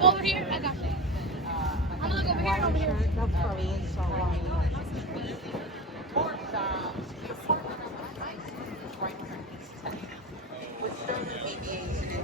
Over here, I got you. I'm gonna look over here and over here. That's probably it. So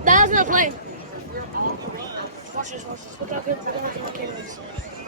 That's no plane. Watch this, watch this. Look how good the camera is.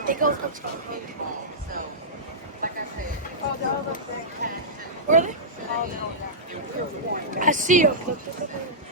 It goes up to oh, they're all over there. Where are they? I see them.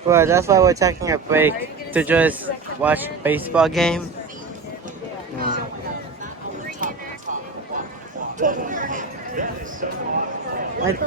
Well, that's why we're taking a break to just watch baseball game. No. And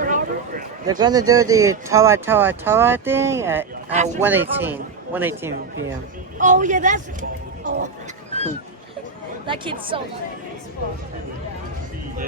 they're gonna do the Tawa thing at 1:18 p.m. Oh, yeah, that's. Oh, that kid's so. Yeah,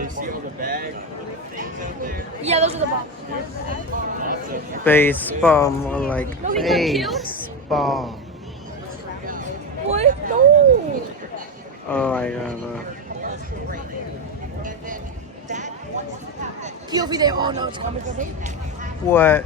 you see all the bag things out there? Yeah, those are the bombs. Baseball, more like No, he got killed? baseball. What? No. Oh my god. POV, they all know it's coming from me. What?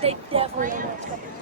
They definitely know it's coming.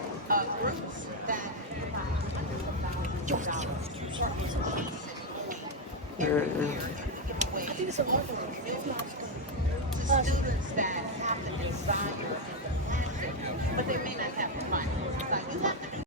I think it's a lot of them.